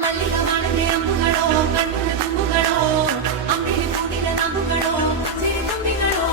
ಮಲ್ಲಿಗೆ ಮಾಡದೆ ಅಂಬುಗಳೋ ಕಣ್ಣು ತುಂಬುಗಳೋ ಅಂಬಿಲಿ ಕೂಡಿದ ನಂಬುಗಳೋ ಸಿರಿ ತುಂಬಿಗಳೋ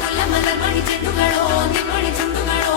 ಮುಲ್ಲ ಮಲರ್ಮಣಿ ಚೆಂಡುಗಳೋ ನಿಮ್ಮಣಿ ಚುಂಡುಗಳೋ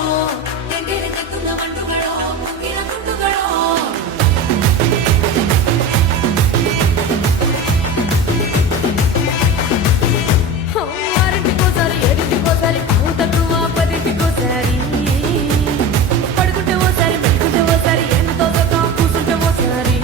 ತೆಂಗೆರೆ ತೆತ್ತುന്ന ಬಂಡುಗಳೋ ಮುಗ್ಗಿನ ತುಂಡುಗಳೋ ఆరింటికోసారి ఏడింటికోసారి పావు తక్కువ పదింటికోసారి పడుకుంటే ఓసారి మెలుకుంటే ఓసారి ఎంతో కూర్చుంటే ఓసారి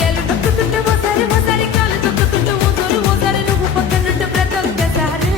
ఏళ్ళు తొక్కుతుంటే ఓసారి ఓసారి కాలు తొక్కుతుంటే ఓసారి ఓసారి నువ్వు పక్కనుంటే ప్రతి ఒక్కసారి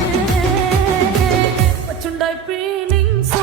వచ్చుండాయి ఫీలింగ్స్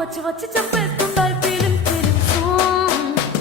వచ్చి వచ్చి చంపేస్తుండాయి ఫీలింగ్స్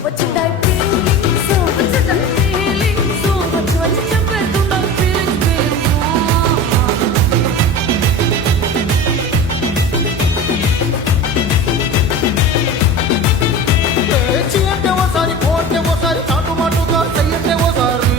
వచ్చుండాయి ఫీలింగ్స్ వచ్చుండాయి ఫీలింగ్స్ వచ్చి వచ్చి చంపేస్తుండాయి చీయంటే ఓసారి పోటే ఓసారి చాటు మాటుగా చెయ్యంటే ఓసారి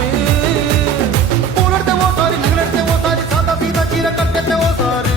పూలడితే ఓసారి నగలడితే ఓసారి సాదా సీదా చీర కట్టెతే ఓసారి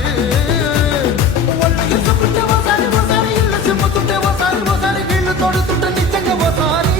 ఒళ్ళు ఇసుకుంటే ఓసారి ఓసారి ఇల్లు సిమ్ముతుంటే ఓసారి ఓసారి వీళ్ళు తోడుతుంటే నిజంగా ఓసారి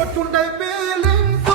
వచ్చుంటాయి ఫీలింగ్స్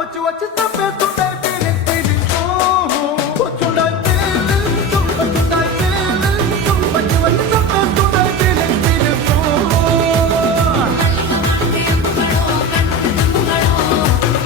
వచ్చి వచ్చి తప్పేస్తుంటాయి ఫీలింగ్స్ వచ్చుంటాయి ఫీలింగ్స్ వచ్చి వచ్చి తప్పేస్తుంటాయి ఫీలింగ్స్ మల్లిಗೆ ಮಾಡದೆ ಅಂಬುಗಳೋ ಕಣ್ಣು ತುಂಬುಗಳೋ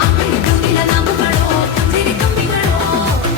ಅಂಬಿಲಿ ಕೂಡಿದ ನಂಬುಗಳೋ ಸಿರಿ ತುಂಬಿಗಳೋ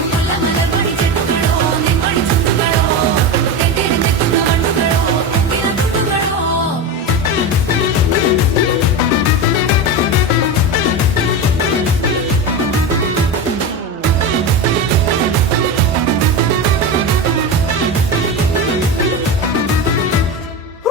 ಮುಲ್ಲ ಮಲರ್ಮಣಿ ಚೆಂಡುಗಳೋ ನಿಮ್ಮಣಿ ಚುಂಡುಗಳೋ ತೆಂಗೆರೆ ತೆತ್ತುന്ന ಬಂಡುಗಳೋ ಮುಗ್ಗಿನ ತುಂಡುಗಳೋ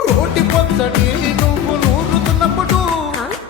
రోటి పచ్చడి నువ్వు నూరుతున్నప్పుడు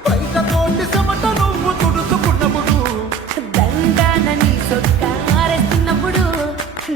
పైక తోటి చెమట నువ్వు తుడుచుకున్నప్పుడు దండానని సొక్కారేస్తున్నప్పుడు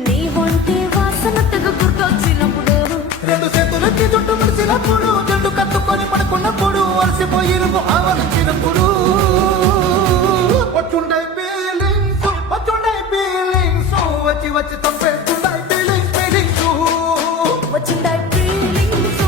నీ ఒంటి వాసన తెగ గుర్తొచ్చినప్పుడు రెండు చేతులెత్తి చుట్టూ ముడిచినప్పుడు జండు కత్తుకొని పడుకున్నప్పుడు అలసిపోయి నువ్వు ఆవరించినప్పుడు వచ్చుంటాయి ఫీలింగ్స్ వచ్చి వచ్చి తప్పేస్తుంటాయి ఫీలింగ్స్ వచ్చిండాయి ఫీలింగ్స్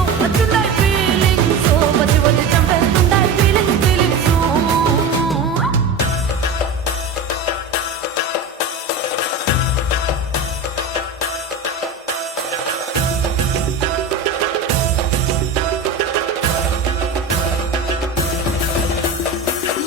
వచ్చి వచ్చి చంపేస్తుండాయి ఫీలింగ్స్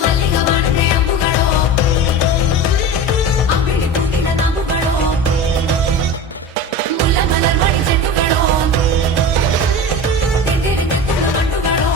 ಮಲ್ಲಿಗೆ ಮಾಡದೆ ಅಂಬುಗಳೋ ಅಂಬಿಲಿ ಕೂಡಿದ ನಂಬುಗಳೋ ಮುಲ್ಲ ಮಲರ್ಮಣಿ ಚೆಂಡುಗಳೋ ತೆಂಗೆರೆ ತೆತ್ತುನ್ನ ಬಂಡುಗಳೋ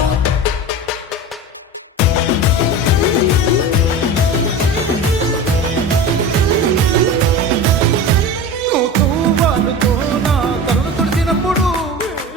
నువ్వు తూవాలుతో నా తలను తుడిచినప్పుడు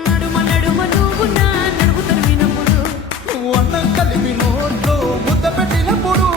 నడుమ నడుమ నువ్వు నా నడుము తరిమినప్పుడు నువ్వు అన్నం కలిపి నోట్లో ముద్ద పెట్టినప్పుడు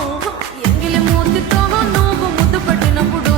ఎంగిలి మూతితో నువ్వు ముద్దు పట్టినప్పుడు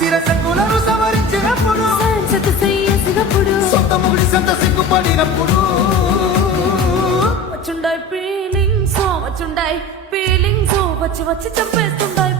శిరసంగులను సవరించినప్పుడు సంచత చెయ్యేసినప్పుడు సొంత ముగిడి సంత సిగ్గుపడినప్పుడు వచ్చుండాయి ఫీలింగ్స్ వచ్చి వచ్చి చంపేస్తుండాయి